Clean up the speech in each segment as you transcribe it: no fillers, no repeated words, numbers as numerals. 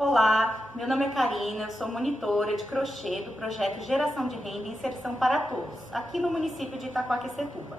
Olá, meu nome é Karina, eu sou monitora de crochê do projeto Geração de Renda e Inserção para Todos, aqui no município de Itaquaquecetuba.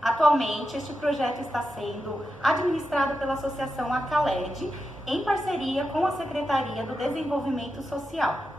Atualmente, este projeto está sendo administrado pela Associação Acaled, em parceria com a Secretaria do Desenvolvimento Social.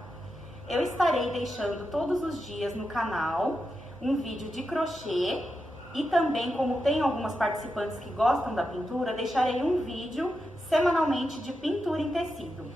Eu estarei deixando todos os dias no canal um vídeo de crochê e também, como tem algumas participantes que gostam da pintura, deixarei um vídeo semanalmente de pintura em tecido.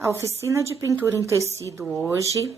A oficina de pintura em tecido hoje,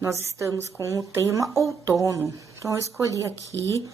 nós estamos com o tema outono. Então, eu escolhi aqui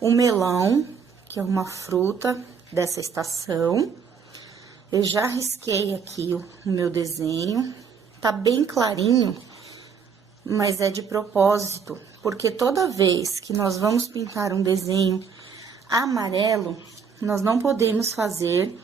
o melão, que é uma fruta dessa estação. Eu já risquei aqui o meu desenho, tá bem clarinho, mas é de propósito, porque toda vez que nós vamos pintar um desenho amarelo, nós não podemos fazer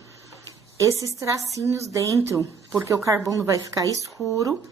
esses tracinhos dentro, porque o carbono vai ficar escuro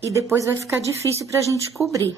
e depois vai ficar difícil pra gente cobrir.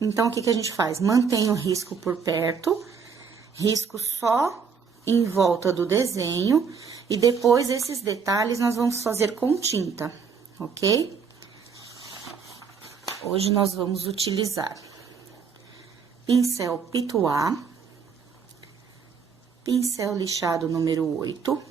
Então, o que que a gente faz? Mantém o risco por perto, risco só em volta do desenho, e depois esses detalhes nós vamos fazer com tinta, ok? Hoje nós vamos utilizar pincel pituá, pincel lixado número 8,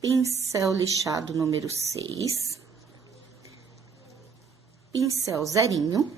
pincel lixado número 6, pincel zerinho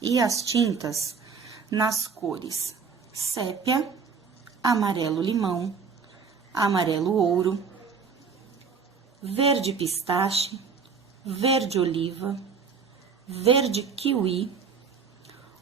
e as tintas nas cores sépia, amarelo limão, amarelo ouro, verde pistache, verde oliva, verde kiwi,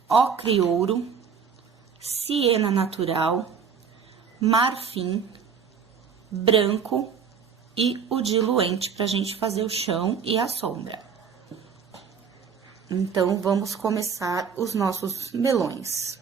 ocre ouro, siena natural, marfim, branco e o diluente pra gente fazer o chão e a sombra. Então, vamos começar os nossos melões.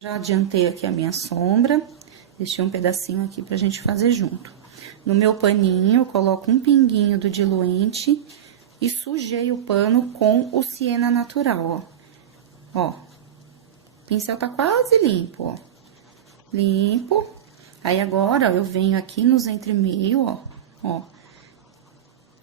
Já adiantei aqui a minha sombra, deixei um pedacinho aqui pra gente fazer junto. No meu paninho, eu coloco um pinguinho do diluente e sujei o pano com o siena natural, ó. Ó, o pincel tá quase limpo, ó. Limpo. Aí, agora, ó, eu venho aqui nos entremeio, ó, ó.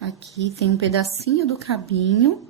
Aqui tem um pedacinho do cabinho,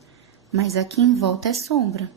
mas aqui em volta é sombra.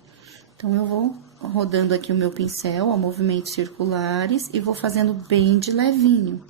Então, eu vou rodando aqui o meu pincel, ó, movimentos circulares, e vou fazendo bem de levinho.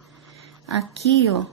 Aqui, ó,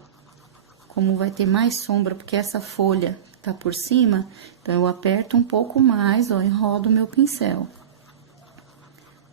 como vai ter mais sombra, porque essa folha tá por cima, então, eu aperto um pouco mais, ó, e rodo o meu pincel.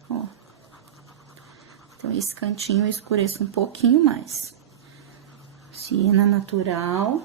Ó. Então, esse cantinho eu escureço um pouquinho mais. Siena natural.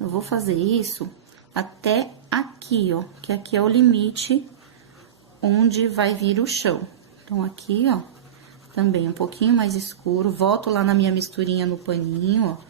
Eu vou fazer isso até aqui, ó, que aqui é o limite onde vai vir o chão. Então, aqui, ó, também um pouquinho mais escuro. Volto lá na minha misturinha no paninho, ó.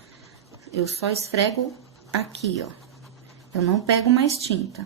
Eu só esfrego aqui, ó. Eu não pego mais tinta,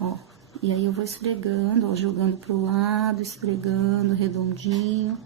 ó. E aí, eu vou esfregando, ó, jogando pro lado, esfregando redondinho.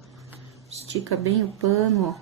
Estica bem o pano,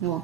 ó. Ó,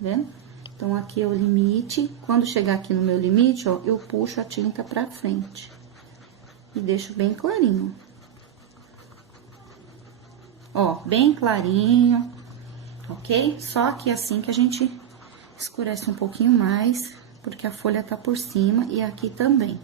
vendo? Então, aqui é o limite. Quando chegar aqui no meu limite, ó, eu puxo a tinta pra frente. E deixo bem clarinho. Ó, bem clarinho, ok? Só que assim que a gente escurece um pouquinho mais, porque a folha tá por cima e aqui também.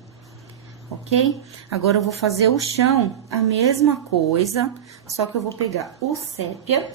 Ok? Agora, eu vou fazer o chão, a mesma coisa, só que eu vou pegar o sépia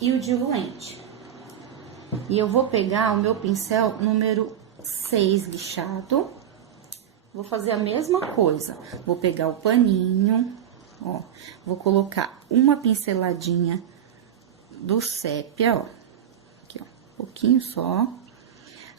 e o diluente. E eu vou pegar o meu pincel número 6 lixado, vou fazer a mesma coisa. Vou pegar o paninho, ó, vou colocar uma pinceladinha do sépia, ó, aqui, ó, um pouquinho só.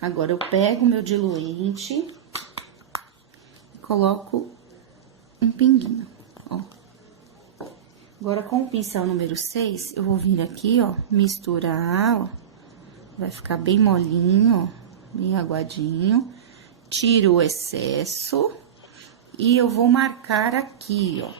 Agora, eu pego o meu diluente, coloco um pinguinho, ó. Agora, com o pincel número 6, eu vou vir aqui, ó, misturar, ó. Vai ficar bem molinho, ó, bem aguadinho. Tiro o excesso e eu vou marcar aqui, ó,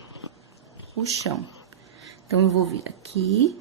o chão. Então, eu vou vir aqui,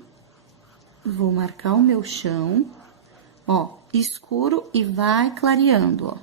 vou marcar o meu chão, ó, escuro e vai clareando, ó.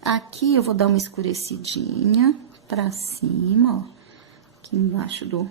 Aqui, eu vou dar uma escurecidinha pra cima, ó, aqui embaixo do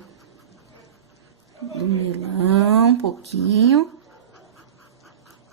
melão. um pouquinho,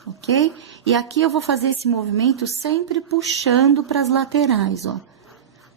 ok? E aqui eu vou fazer esse movimento sempre puxando para as laterais, ó.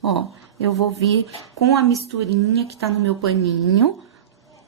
Ó, eu vou vir com a misturinha que tá no meu paninho,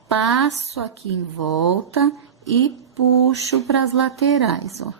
passo aqui em volta e puxo para as laterais, ó.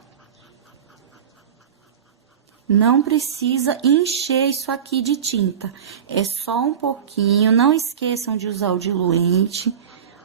Não precisa encher isso aqui de tinta, é só um pouquinho, não esqueçam de usar o diluente,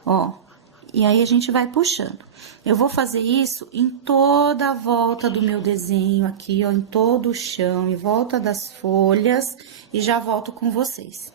ó. E aí, a gente vai puxando. Eu vou fazer isso em toda a volta do meu desenho aqui, ó, em todo o chão, em volta das folhas, e já volto com vocês.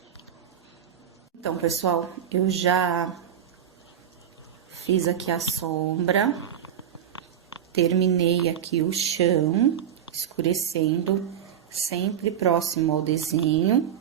Então, pessoal, eu já fiz aqui a sombra, terminei aqui o chão, escurecendo, sempre próximo ao desenho.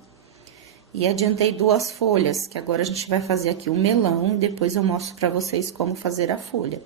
E adiantei 2 folhas, que agora a gente vai fazer aqui o melão, e depois eu mostro pra vocês como fazer a folha.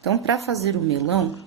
Então, pra fazer o melão,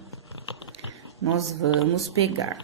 nós vamos pegar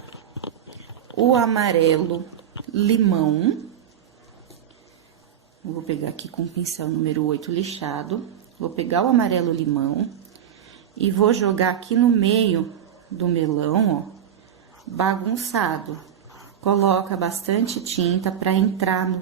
o amarelo limão. Eu vou pegar aqui com o pincel número 8 lixado. Vou pegar o amarelo limão e vou jogar aqui no meio do melão, ó, bagunçado. Coloca bastante tinta para entrar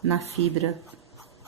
na fibra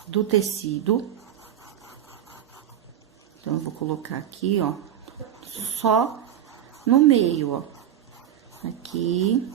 do tecido. Então, eu vou colocar aqui, ó, só no meio, ó. Aqui.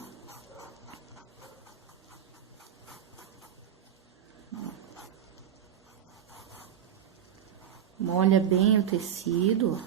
Molha bem o tecido,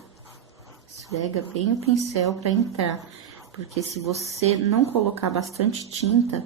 esfrega bem o pincel para entrar. Porque se você não colocar bastante tinta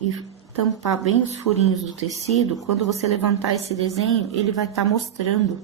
e tampar bem os furinhos do tecido, quando você levantar esse desenho, ele vai estar mostrando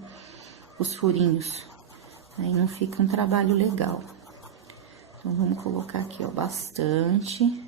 os furinhos. Aí não fica um trabalho legal. Então, vamos colocar aqui, ó, bastante.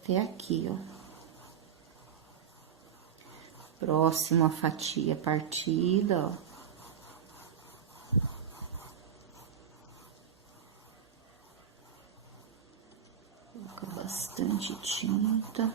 Até aqui, ó. Próximo a fatia partida, ó. Bastante tinta.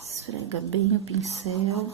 Esfrega bem o pincel.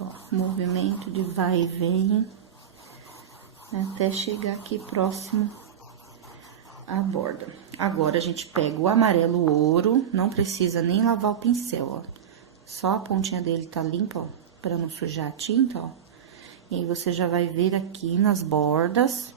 Ó, movimento de vai e vem, até chegar aqui próximo à borda. Agora, a gente pega o amarelo ouro, não precisa nem lavar o pincel, ó. Só a pontinha dele tá limpa, ó, pra não sujar a tinta, ó. E aí, você já vai vir aqui nas bordas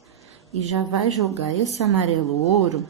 e já vai jogar esse amarelo ouro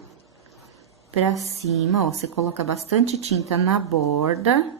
pra cima, ó. Você coloca bastante tinta na borda,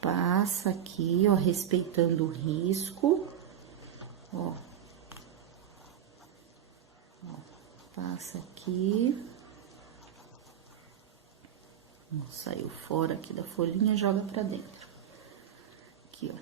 passa aqui, ó, respeitando o risco, ó. Passa aqui. Saiu fora aqui da folhinha, joga pra dentro. Aqui, ó.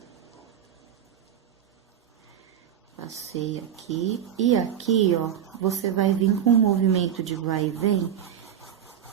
Passei aqui. E aqui, ó, você vai vir com um movimento de vai e vem,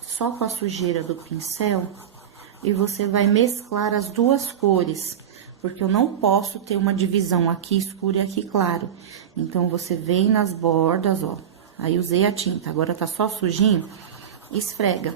só com a sujeira do pincel, e você vai mesclar as 2 cores, porque eu não posso ter uma divisão aqui escuro e aqui claro. Então, você vem nas bordas, ó. Aí, usei a tinta, agora tá só sujinho, esfrega.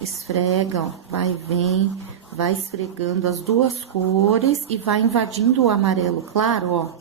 Esfrega, ó, vai e vem, vai esfregando as 2 cores e vai invadindo o amarelo claro, ó,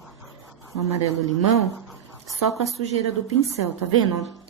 o amarelo limão, só com a sujeira do pincel, tá vendo, ó?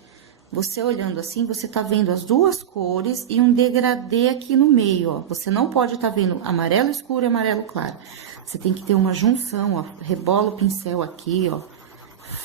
Você olhando assim, você tá vendo as 2 cores e um degradê aqui no meio, ó. Você não pode tá vendo amarelo escuro e amarelo claro. Você tem que ter uma junção, ó, rebola o pincel aqui, ó,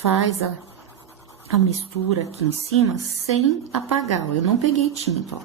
faz a mistura aqui em cima sem apagar, ó. Eu não peguei tinta, ó.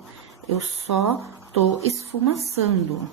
Eu só tô esfumaçando,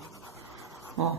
ó.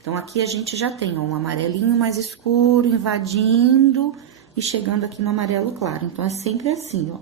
Então, aqui a gente já tem, ó, um amarelinho mais escuro invadindo e chegando aqui no amarelo claro. Então, é sempre assim, ó.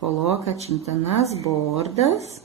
Coloca a tinta nas bordas,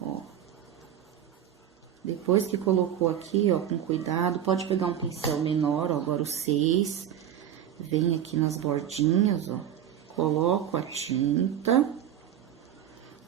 ó. Depois que colocou aqui, ó, com cuidado, pode pegar um pincel menor, ó, agora o 6. Vem aqui nas bordinhas, ó, coloco a tinta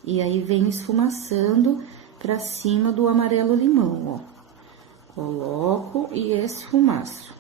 e aí vem esfumaçando pra cima do amarelo limão, ó. Coloco e esfumaço.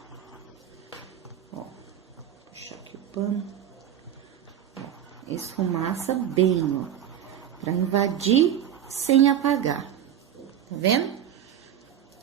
Ó, puxar aqui o pano. Ó, esfumaça bem, ó, pra invadir sem apagar. Tá vendo?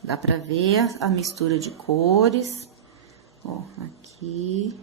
Dá pra ver a mistura de cores. Ó, aqui.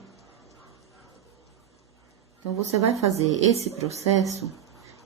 Então, você vai fazer esse processo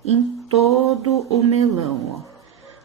em todo o melão, ó.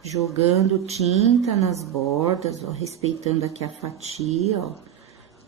Jogando tinta nas bordas, ó, respeitando aqui a fatia, ó.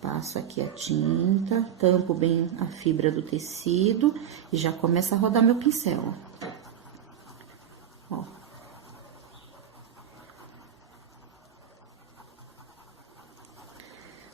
Passo aqui a tinta, tampo bem a fibra do tecido e já começa a rodar meu pincel, ó. Ó.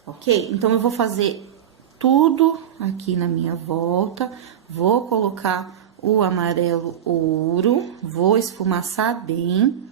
Ok? Então, eu vou fazer tudo aqui na minha volta, vou colocar o amarelo ouro, vou esfumaçar bem,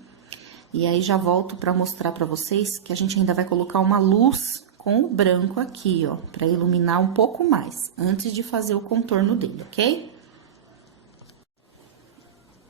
e aí já volto pra mostrar pra vocês que a gente ainda vai colocar uma luz com o branco aqui, ó, pra iluminar um pouco mais, antes de fazer o contorno dele, ok?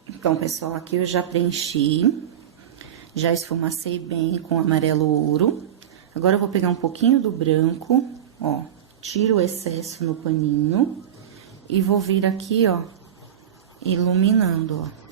Então, pessoal, aqui eu já preenchi, já esfumacei bem com o amarelo ouro. Agora, eu vou pegar um pouquinho do branco, ó, tiro o excesso no paninho e vou vir aqui, ó, iluminando, ó.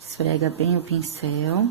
Esfrega bem o pincel.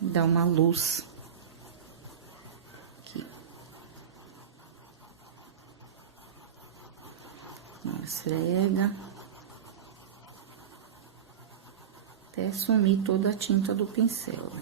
Dá uma luz aqui. Esfrega. Até sumir toda a tinta do pincel.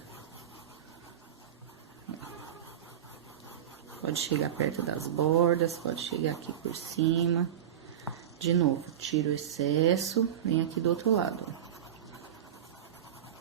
Pode chegar perto das bordas, pode chegar aqui por cima. De novo, tiro o excesso, vem aqui do outro lado, ó.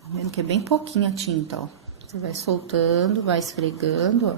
Vendo que é bem pouquinha tinta, ó. Você vai soltando, vai esfregando, ó.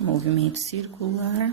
Movimento circular.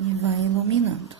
E vai iluminando.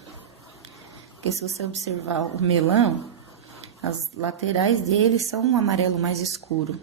Porque se você observar o melão, as laterais dele são um amarelo mais escuro.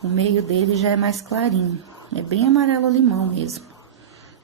O meio dele já é mais clarinho. É bem amarelo limão mesmo.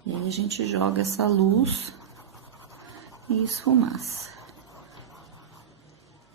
E aí, a gente joga essa luz e esfumaça.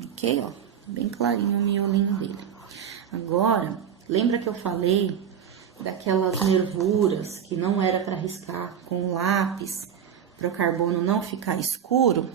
Ok, ó? Bem clarinho o miolinho dele. Agora, lembra que eu falei daquelas nervuras que não era para riscar com lápis, para o carbono não ficar escuro?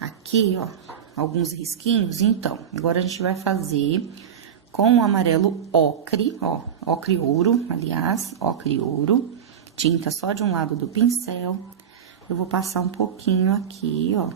Aqui, ó, alguns risquinhos. Então, agora a gente vai fazer com o amarelo ocre, ó, ocre ouro, aliás, ocre ouro, tinta só de um lado do pincel. Eu vou passar um pouquinho aqui, ó.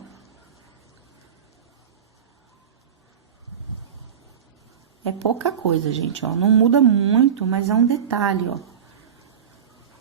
É pouca coisa, gente, ó, não muda muito, mas é um detalhe, ó.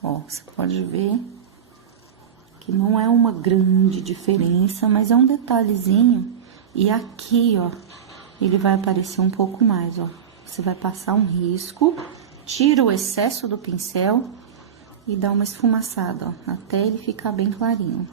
Ó, você pode ver que não é uma grande diferença, mas é um detalhezinho. E aqui, ó, ele vai aparecer um pouco mais, ó. Você vai passar um risco, tira o excesso do pincel e dá uma esfumaçada, ó, até ele ficar bem clarinho.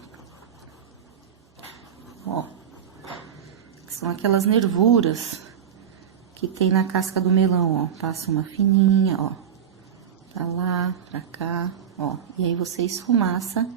Ó, são aquelas nervuras que tem na casca do melão, ó. Passa uma fininha, ó, pra lá, pra cá, ó. E aí, você esfumaça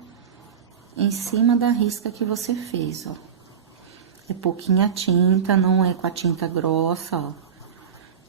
em cima da risca que você fez, ó. É pouquinha tinta, não é com a tinta grossa, ó.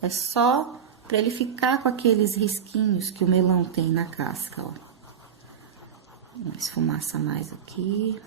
É só pra ele ficar com aqueles risquinhos que o melão tem na casca, ó. Esfumaça mais aqui.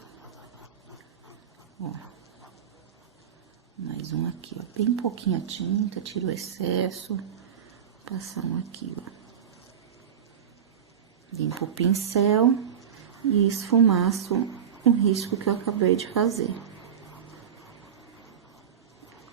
Ó. Mais um aqui, ó. Bem pouquinha tinta, tira o excesso. Passar um aqui, ó. Limpo o pincel e esfumaço o risco que eu acabei de fazer.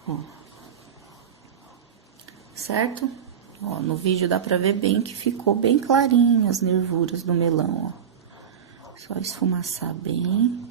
Ó. Certo? Ó, no vídeo dá pra ver bem que ficou bem clarinho as nervuras do melão, ó. Só esfumaçar bem.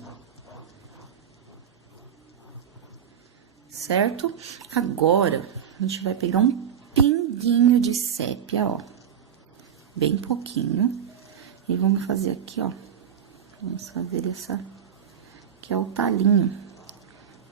Certo? Agora, a gente vai pegar um pinguinho de sépia, ó. Bem pouquinho. E vamos fazer aqui, ó. Vamos fazer essa... que é o talinho.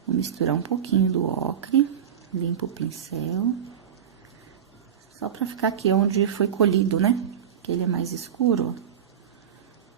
Vou misturar um pouquinho do ocre. Limpo o pincel. Só pra ficar aqui onde foi colhido, né? Que ele é mais escuro,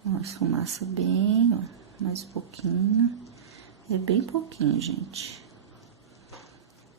ó. Ó, esfumaça bem, ó. Mais um pouquinho. É bem pouquinho, gente.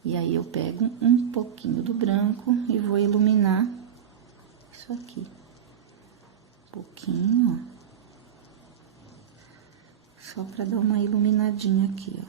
E aí, eu pego um pouquinho do branco e vou iluminar isso aqui. Um pouquinho, ó. Só pra dar uma iluminadinha aqui, ó.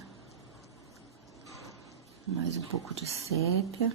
Mais um pouco de sépia.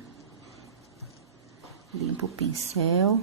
Limpo o pincel.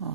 Ó.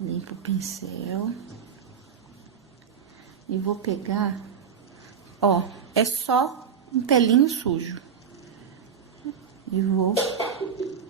Limpo o pincel. E vou pegar, ó, é só um pelinho sujo. E vou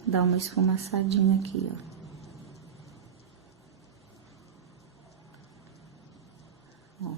dar uma esfumaçadinha aqui, ó. Ó.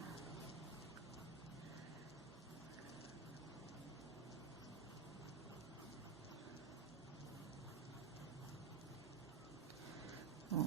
Ó,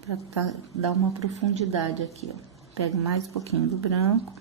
pra dar uma profundidade aqui, ó. Pego mais um pouquinho do branco,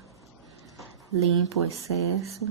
limpo o excesso.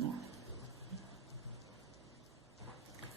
Ó.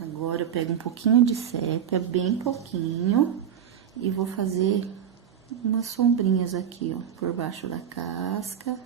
Agora, eu pego um pouquinho de sépia, bem pouquinho, e vou fazer umas sombrinhas aqui, ó, por baixo da casca.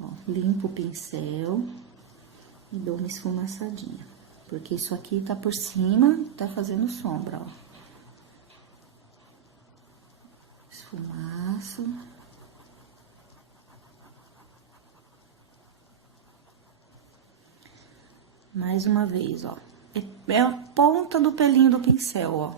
Ó, limpo o pincel e dou uma esfumaçadinha, porque isso aqui tá por cima, tá fazendo sombra, ó. Esfumaço. Mais uma vez, ó. É a ponta do pelinho do pincel, ó.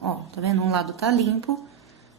Ó, tá vendo? Um lado tá limpo.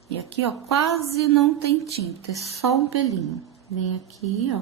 E aqui, ó, quase não tem tinta, é só um pelinho. Vem aqui, ó.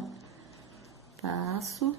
Passo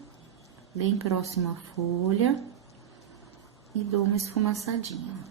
bem próximo à folha. E dou uma esfumaçadinha.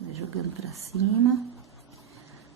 Vai jogando pra cima,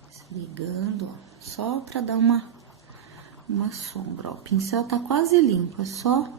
esfregando, ó, só pra dar uma sombra, ó. O pincel tá quase limpo, é só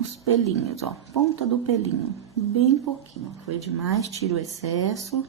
os pelinhos, ó, ponta do pelinho, bem pouquinho. Foi demais, tira o excesso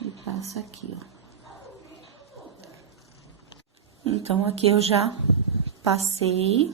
e passa aqui, ó. Então, aqui eu já passei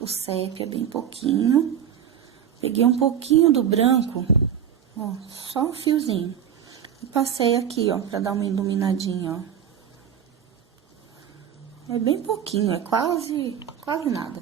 o sépia bem pouquinho, peguei um pouquinho do branco, ó, só um fiozinho. E passei aqui, ó, pra dar uma iluminadinha, ó. É bem pouquinho, é quase nada.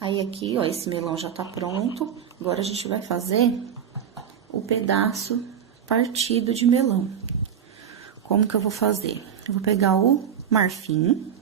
Aí, aqui, ó, esse melão já tá pronto. Agora, a gente vai fazer o pedaço partido de melão. Como que eu vou fazer? Eu vou pegar o marfim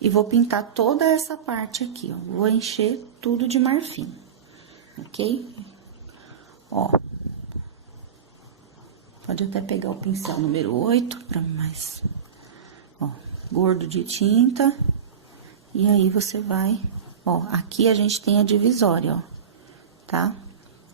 e vou pintar toda essa parte aqui, ó. Vou encher tudo de marfim, ok? Ó. Pode até pegar o pincel número 8, pra mais, ó, gordo de tinta. E aí, você vai, ó, aqui a gente tem a divisória, ó, tá?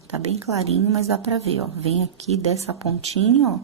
Tá bem clarinho, mas dá pra ver, ó. Vem aqui dessa pontinha, ó,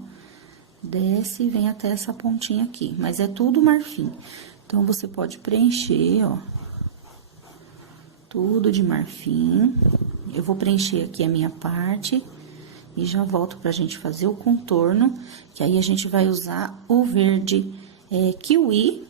desce e vem até essa pontinha aqui. Mas é tudo marfim. Então, você pode preencher, ó, tudo de marfim. Eu vou preencher aqui a minha parte. E já volto pra gente fazer o contorno, que aí a gente vai usar o verde kiwi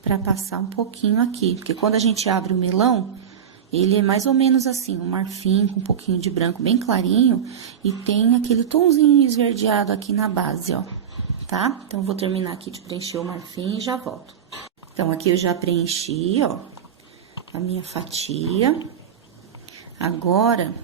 pra passar um pouquinho aqui. Porque quando a gente abre o melão, ele é mais ou menos assim, um marfim com um pouquinho de branco bem clarinho. E tem aquele tomzinho esverdeado aqui na base, ó, tá? Então, eu vou terminar aqui de preencher o marfim e já volto. Então, aqui eu já preenchi, ó, a minha fatia. Agora,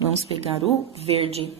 vamos pegar o verde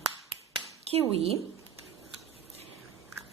kiwi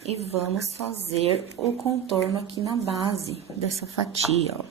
e vamos fazer o contorno aqui na base dessa fatia, ó.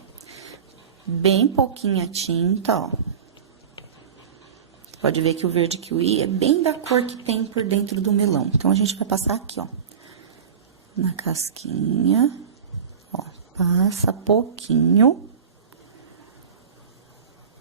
Bem pouquinha tinta, ó. Pode ver que o verde kiwi é bem da cor que tem por dentro do melão. Então, a gente vai passar aqui, ó, na casquinha, ó, passa pouquinho.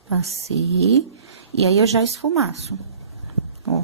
Passei. E aí, eu já esfumaço, ó,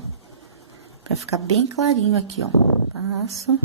pra ficar bem clarinho aqui, ó. Passo,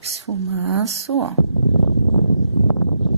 esfumaço, ó,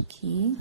aqui.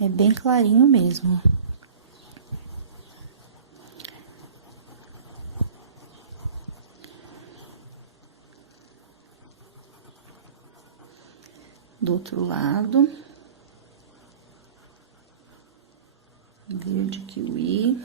É bem clarinho mesmo, ó. Do outro lado. Verde kiwi.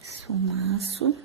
Esfumaço.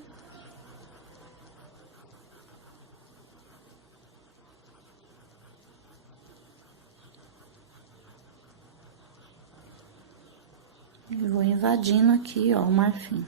E vou invadindo aqui, ó, o marfim.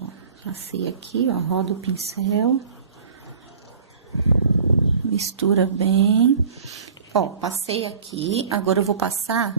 Ó, passei aqui, ó, roda o pincel. Mistura bem. Ó, passei aqui, agora eu vou passar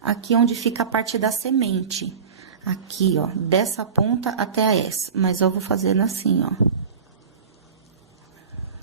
aqui onde fica a parte da semente. Aqui, ó, dessa ponta até essa. Mas eu vou fazendo assim, ó.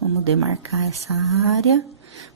Vamos demarcar essa área,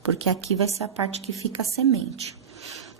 porque aqui vai ser a parte que fica a semente.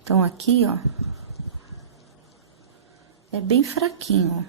Então, aqui, ó, é bem fraquinho,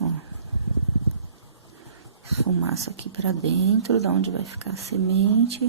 ó. Esfumaço aqui pra dentro, da onde vai ficar a semente.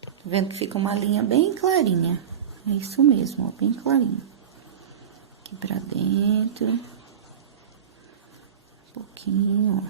Tá vendo que fica uma linha bem clarinha? É isso mesmo, ó, bem clarinho. Aqui pra dentro. Um pouquinho,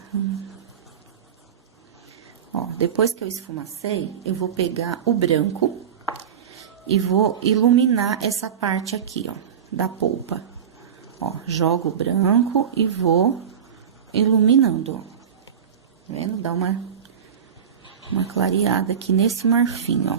ó. Ó, depois que eu esfumacei, eu vou pegar o branco e vou iluminar essa parte aqui, ó, da polpa. Ó, jogo o branco e vou iluminando, ó. Tá vendo? Dá uma clareada aqui nesse marfim, ó.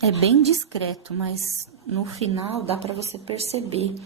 É bem discreto, mas no final dá pra você perceber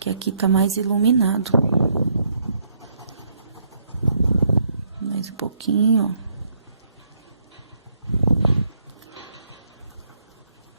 que aqui tá mais iluminado. Mais um pouquinho, ó.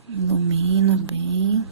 Ilumina bem.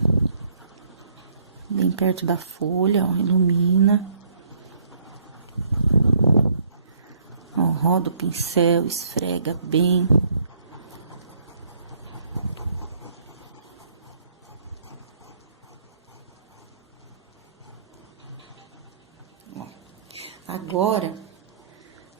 Bem perto da folha, ó, ilumina. Ó, roda o pincel, esfrega bem. Ó, agora,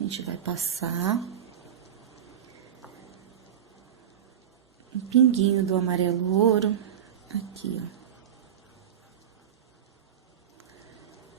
a gente vai passar um pinguinho do amarelo ouro aqui, ó.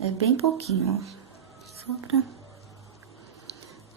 É bem pouquinho, ó, só pra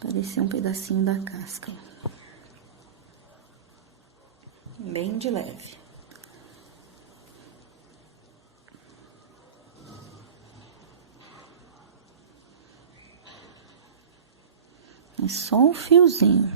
parecer um pedacinho da casca. Bem de leve. É só um fiozinho.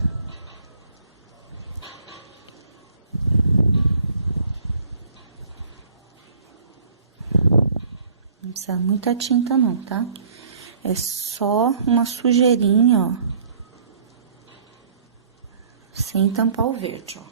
Não precisa muita tinta não, tá? É só uma sujeirinha, ó. Sem tampar o verde, ó.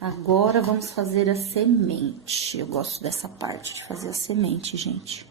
Agora, vamos fazer a semente. Eu gosto dessa parte de fazer a semente, gente.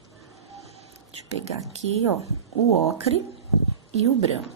Deixa eu pegar aqui, ó, o ocre e o branco.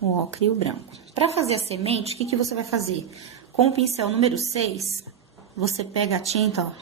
O ocre e o branco. Pra fazer a semente, o que que você vai fazer? Com o pincel número 6, você pega a tinta, ó,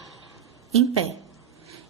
em pé.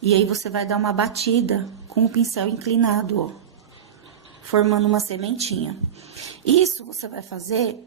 E aí, você vai dar uma batida com o pincel inclinado, ó, formando uma sementinha. Isso você vai fazer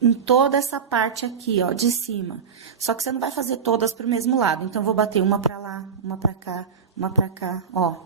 em toda essa parte aqui, ó, de cima. Só que você não vai fazer todas pro mesmo lado. Então, eu vou bater uma pra lá, uma pra cá, ó.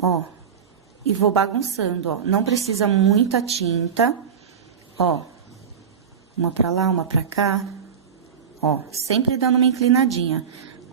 Ó. E vou bagunçando, ó. Não precisa muita tinta, ó. Uma pra lá, uma pra cá, ó. Sempre dando uma inclinadinha.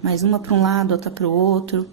Mais uma pra um lado, outra pro outro,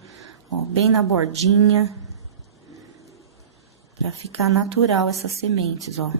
ó. Bem na bordinha. Pra ficar natural essas sementes, ó.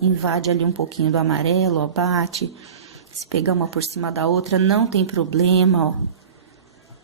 Invade ali um pouquinho do amarelo, ó, bate. Se pegar uma por cima da outra, não tem problema, ó.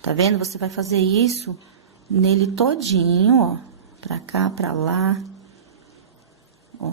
Tá vendo? Você vai fazer isso nele todinho, ó. Pra cá, pra lá. Ó,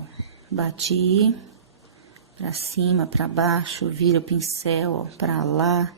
bati. Pra cima, pra baixo, vira o pincel, ó, pra lá.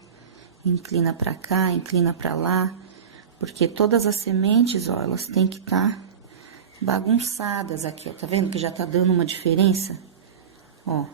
Inclina pra cá, inclina pra lá. Porque todas as sementes, ó, elas têm que estar bagunçadas aqui, ó. Tá vendo que já tá dando uma diferença? Ó.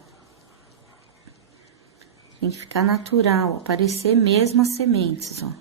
Tem que ficar natural, ó. Parecer mesmo as sementes, ó.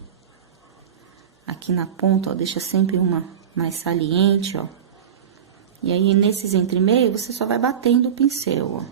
aqui na ponta, ó, deixa sempre uma mais saliente, ó. E aí, nesses entremeio, você só vai batendo o pincel, ó. Tá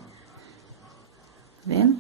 vendo?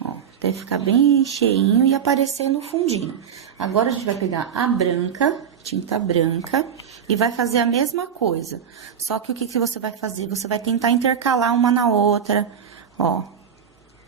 Ó, até ficar bem cheinho e aparecendo o fundinho. Agora, a gente vai pegar a branca, tinta branca, e vai fazer a mesma coisa. Só que o que você vai fazer? Você vai tentar intercalar uma na outra, ó.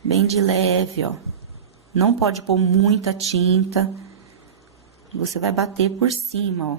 Bem de leve, ó. Não pode pôr muita tinta. Você vai bater por cima, ó.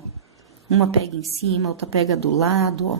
Uma pega em cima, outra pega do lado, ó.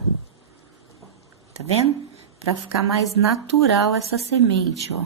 Tá vendo? Pra ficar mais natural essa semente, ó.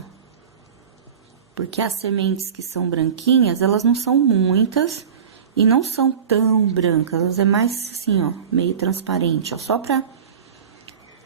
Porque as sementes que são branquinhas, elas não são muitas e não são tão brancas. Elas é mais assim, ó, meio transparente, ó. Só pra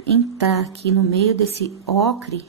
entrar aqui no meio desse ocre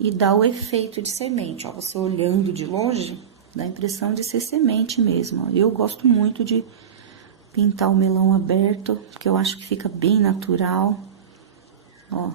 e dar o efeito de semente, ó. Você olhando de longe, dá a impressão de ser semente mesmo, ó. Eu gosto muito de pintar o melão aberto, porque eu acho que fica bem natural, ó.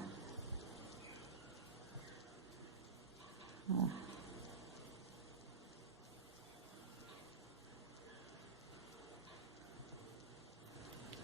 Ó.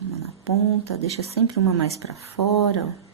Uma na ponta, deixa sempre uma mais pra fora, ó.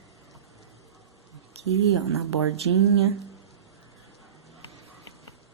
Aqui, ó, na bordinha.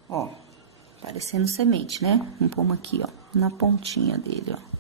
Ó, parecendo semente, né? Vamos pôr uma aqui, ó, na pontinha dele, ó.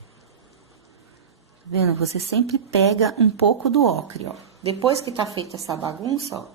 Vendo? Você sempre pega um pouco do ocre, ó. Depois que tá feita essa bagunça, ó,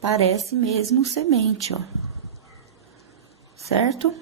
parece mesmo semente, ó. Certo?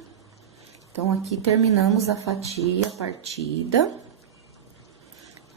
Então, aqui terminamos a fatia partida.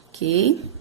Ok?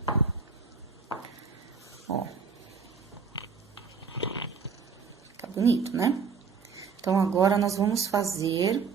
Ó. Fica bonito, né? Então, agora, nós vamos fazer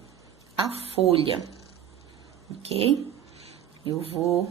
a folha, ok? Eu vou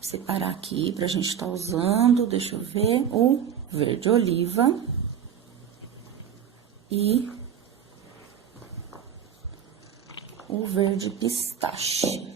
separar aqui pra gente tá usando, deixa eu ver, o verde oliva e o verde pistache.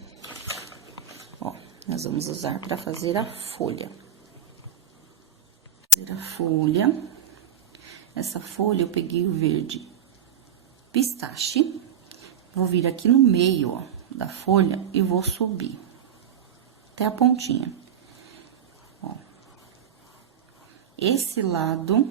Ó, nós vamos usar pra fazer a folha. Fazer a folha. Essa folha eu peguei o verde pistache, vou vir aqui no meio, ó, da folha e vou subir até a pontinha. Ó. Esse lado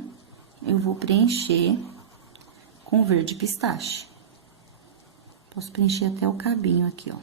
eu vou preencher com verde pistache. Posso preencher até o cabinho aqui, ó.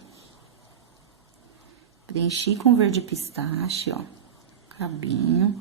Preenchi com verde pistache, ó, cabinho.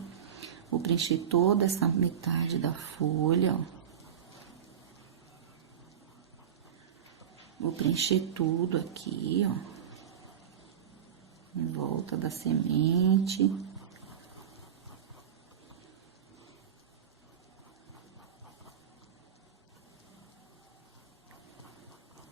Vou preencher toda essa metade da folha, ó. Vou preencher tudo aqui, ó. Em volta da semente.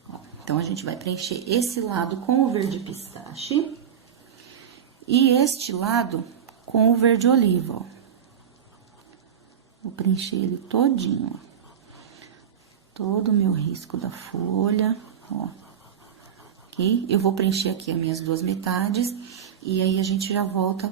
Ó, então, a gente vai preencher esse lado com o verde pistache. E este lado com o verde oliva, ó. Vou preencher ele todinho, ó. Todo o meu risco da folha, ó. Ok? Eu vou preencher aqui as minhas duas metades, e aí a gente já volta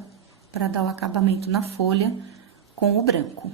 pra dar o acabamento na folha com o branco.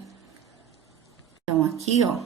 Então, aqui, ó,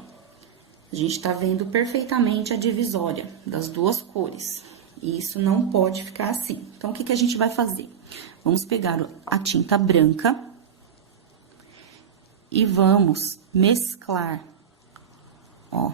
a gente tá vendo perfeitamente a divisória das duas cores. E isso não pode ficar assim. Então, o que que a gente vai fazer? Vamos pegar a tinta branca e vamos mesclar, ó.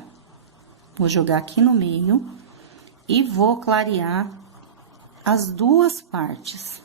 Vou jogar aqui no meio e vou clarear as duas partes.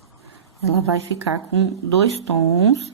Ela vai ficar com 2 tons,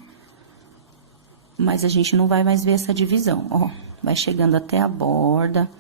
mas a gente não vai mais ver essa divisão, ó. Vai chegando até a borda,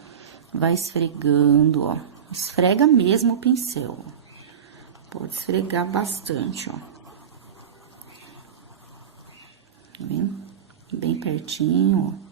vai esfregando, ó. Esfrega mesmo o pincel, ó. Pode esfregar bastante, ó. Tá vendo? Bem pertinho, ó.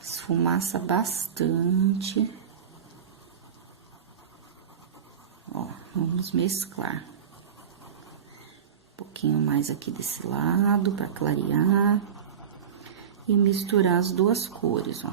Esfumaça bastante. Ó, vamos mesclar. Um pouquinho mais aqui desse lado, pra clarear. E misturar as duas cores, ó.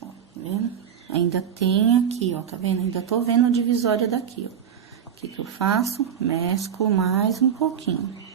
Ó, tá vendo? Ainda tem aqui, ó, tá vendo? Ainda tô vendo a divisória daqui, ó. O que que eu faço? Mesclo mais um pouquinho.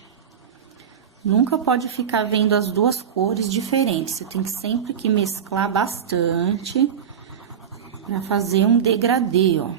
Nunca pode ficar vendo as duas cores diferentes. Você tem que sempre que mesclar bastante para fazer um degradê, ó.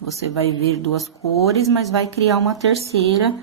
Você vai ver duas cores, mas vai criar uma terceira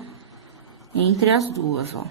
entre as duas, ó. Tá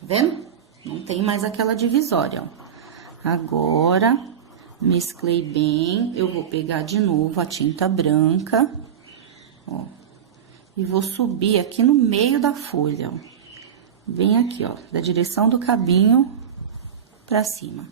vendo? Não tem mais aquela divisória, ó. Agora, mesclei bem, eu vou pegar de novo a tinta branca, ó. E vou subir aqui no meio da folha, ó. Bem aqui, ó, da direção do cabinho pra cima.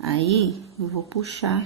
Aí, eu vou puxar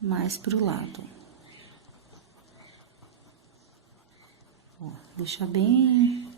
mais pro lado. Ó, deixa bem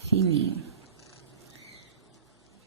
fininho.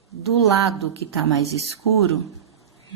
Do lado que tá mais escuro,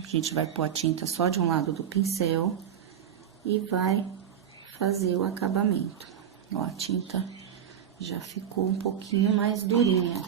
a gente vai pôr a tinta só de um lado do pincel e vai fazer o acabamento. Ó, a tinta já ficou um pouquinho mais durinha.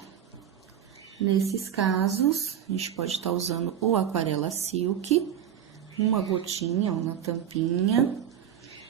Nesses casos, a gente pode estar usando o Aquarela Silk, uma gotinha, ó, na tampinha,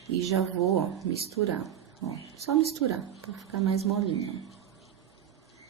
e já vou, ó, misturar, ó, só misturar, pra ficar mais molinha.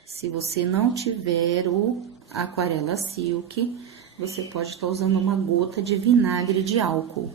Se você não tiver o Aquarela Silk, você pode estar usando uma gota de vinagre de álcool.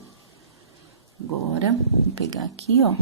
Agora, vou pegar aqui, ó,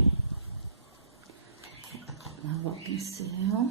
lavar o pincel,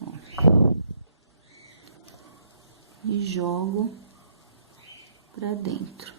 ó, e jogo pra dentro.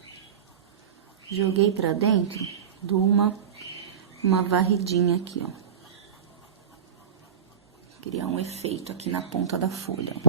Joguei pra dentro, dou uma varridinha aqui, ó. Criar um efeito aqui na ponta da folha, ó.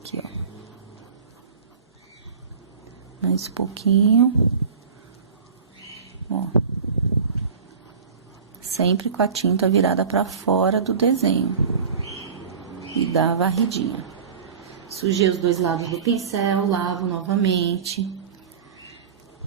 Aqui, ó. Mais um pouquinho. Ó. Sempre com a tinta virada pra fora do desenho. E dá a varridinha. Sujei os dois lados do pincel, lavo novamente.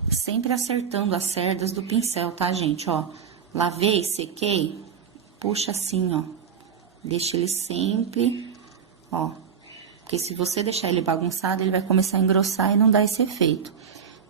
Sempre acertando as cerdas do pincel, tá, gente? Ó, lavei, sequei, puxa assim, ó. Deixa ele sempre, ó. Porque se você deixar ele bagunçado, ele vai começar a engrossar e não dá esse efeito.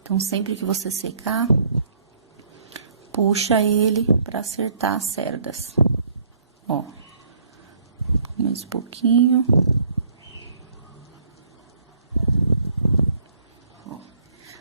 Então, sempre que você secar, puxa ele pra acertar as cerdas. Ó. Mais um pouquinho.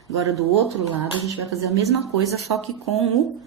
Agora, do outro lado, a gente vai fazer a mesma coisa, só que com o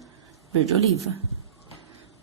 verde oliva.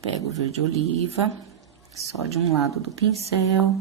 Pego o verde oliva, só de um lado do pincel,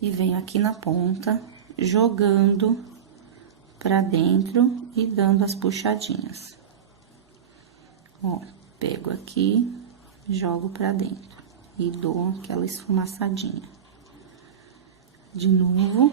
e venho aqui na ponta, jogando pra dentro e dando as puxadinhas. Ó, pego aqui, jogo pra dentro e dou aquela esfumaçadinha. De novo.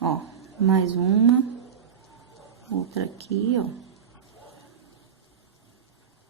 Ó. Mais uma, outra aqui, ó,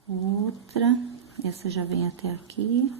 outra, essa já vem até aqui,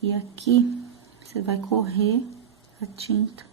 e aqui você vai correr a tinta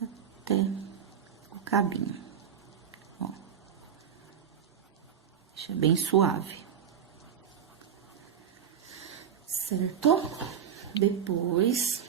até o cabinho, ó, deixa bem suave, certo? Depois...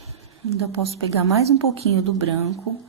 ainda posso pegar mais um pouquinho do branco,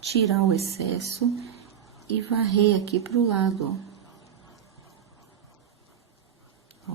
tirar o excesso e varrer aqui pro lado, ó.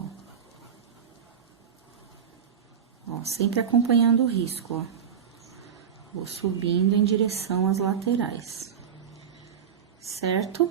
Ó, sempre acompanhando o risco, ó. Vou subindo em direção às laterais, certo?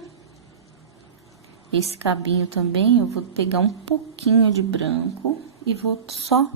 Esse cabinho também eu vou pegar um pouquinho de branco e vou só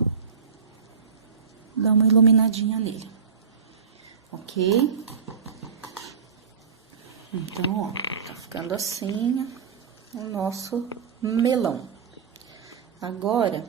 dar uma iluminadinha nele, ok? Então, ó, tá ficando assim o nosso melão. Agora,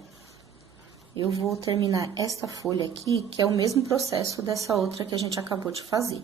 eu vou terminar esta folha aqui, que é o mesmo processo dessa outra que a gente acabou de fazer.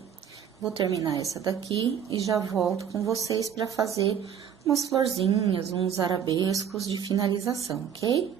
Vou terminar essa daqui e já volto com vocês pra fazer umas florzinhas, uns arabescos de finalização, ok?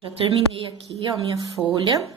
Já terminei aqui, ó, minha folha.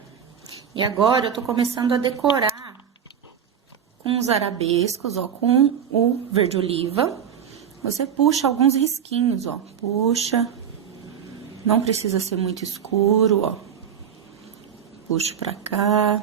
E agora, eu tô começando a decorar com os arabescos, ó, com o verde oliva. Você puxa alguns risquinhos, ó, puxa. Não precisa ser muito escuro, ó. Puxo pra cá.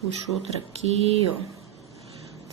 Puxo outra aqui, ó.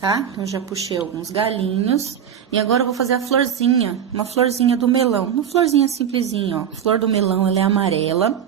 tá? Então, já puxei alguns galinhos. E agora eu vou fazer a florzinha, uma florzinha do melão. Uma florzinha simplesinha, ó. A flor do melão, ela é amarela.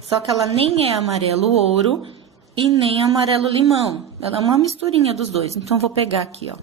Só que ela nem é amarelo ouro e nem amarelo limão. Ela é uma misturinha dos dois. Então, eu vou pegar aqui, ó,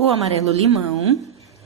o amarelo limão.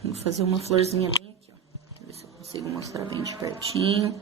Vou fazer uma florzinha bem aqui, ó. Deixa eu ver se eu consigo mostrar bem de pertinho.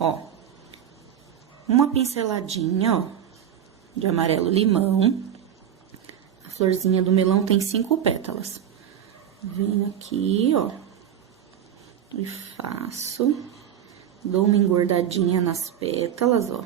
Ó, uma pinceladinha, ó, de amarelo limão. A florzinha do melão tem 5 pétalas. Venho aqui, ó, e faço, dou uma engordadinha nas pétalas, ó.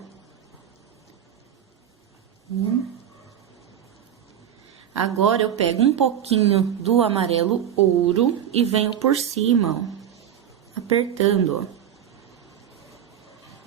Agora, eu pego um pouquinho do amarelo ouro e venho por cima, ó, apertando,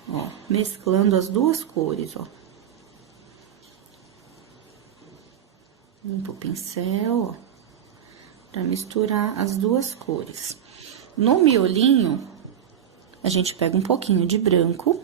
ó, mesclando as duas cores, ó. Limpo o pincel, ó, pra misturar as duas cores. No miolinho, a gente pega um pouquinho de branco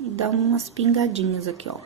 e dá umas pingadinhas aqui, ó.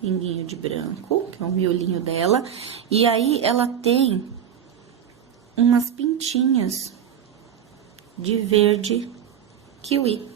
Pinguinho de branco, que é o miolinho dela. E aí, ela tem umas pintinhas de verde kiwi.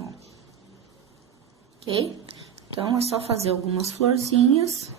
Ó. Ok? Então, é só fazer algumas florzinhas.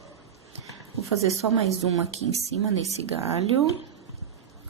Vou fazer só mais uma aqui em cima, nesse galho.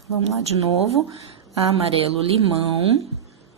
Vamos lá de novo. Amarelo limão.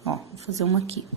Ó, vou fazer uma aqui.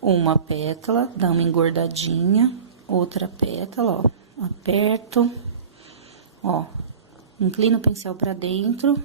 Uma pétala, dá uma engordadinha. Outra pétala, ó. Aperto. Ó, inclina o pincel pra dentro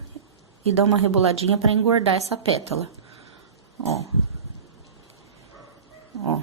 e dá uma reboladinha pra engordar essa pétala. Ó. Ó.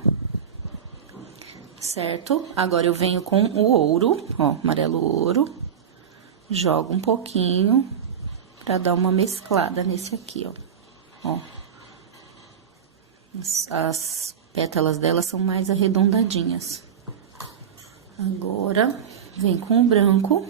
Certo? Agora, eu venho com o ouro, ó, amarelo ouro. Jogo um pouquinho pra dar uma mesclada nesse aqui, ó. Ó. As pétalas dela são mais arredondadinhas. Agora, vem com o branco.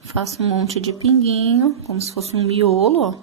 Faço um monte de pinguinho, como se fosse um miolo, ó.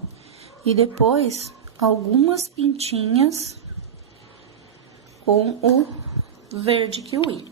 E depois, algumas pintinhas com o verde kiwi.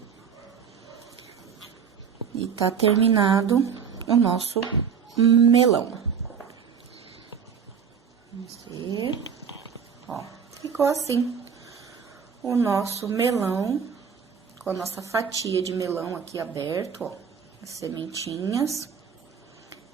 E tá terminado o nosso melão. Vamos ver. Ó, ficou assim o nosso melão, com a nossa fatia de melão aqui aberto, ó, as sementinhas.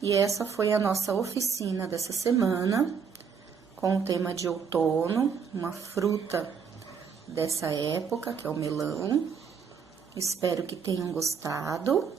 E essa foi a nossa oficina dessa semana, com o tema de outono, uma fruta dessa época, que é o melão. Espero que tenham gostado.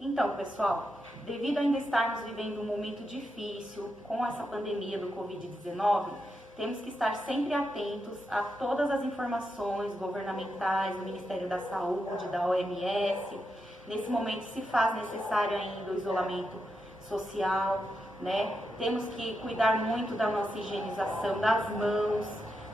Então, pessoal, devido a ainda estarmos vivendo um momento difícil com essa pandemia do Covid-19, temos que estar sempre atentos a todas as informações governamentais do Ministério da Saúde, da OMS. Nesse momento se faz necessário ainda o isolamento social, né? Temos que cuidar muito da nossa higienização das mãos,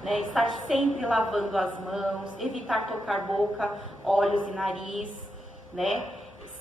né? Estar sempre lavando as mãos, evitar tocar boca, olhos e nariz, né?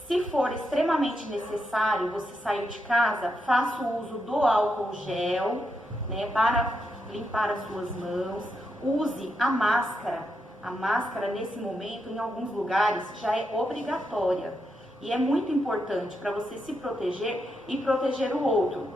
Se for extremamente necessário você sair de casa, faça o uso do álcool gel, né, para limpar as suas mãos. Use a máscara. A máscara, nesse momento, em alguns lugares, já é obrigatória. E é muito importante para você se proteger e proteger o outro.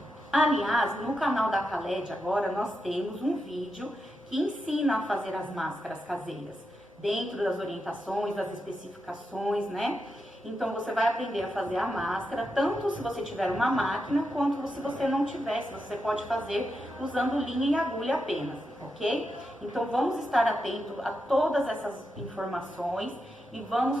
Aliás, no canal da Khaled agora, nós temos um vídeo que ensina a fazer as máscaras caseiras, dentro das orientações, das especificações, né? Então, você vai aprender a fazer a máscara, tanto se você tiver uma máquina, quanto se você não tiver, se você pode fazer usando linha e agulha apenas, ok? Então, vamos estar atentos a todas essas informações e vamos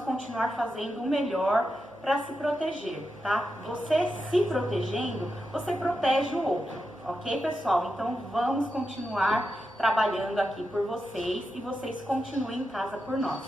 continuar fazendo o melhor para se proteger, tá? Você se protegendo, você protege o outro, ok, pessoal? Então, vamos continuar trabalhando aqui por vocês e vocês continuem em casa por nós.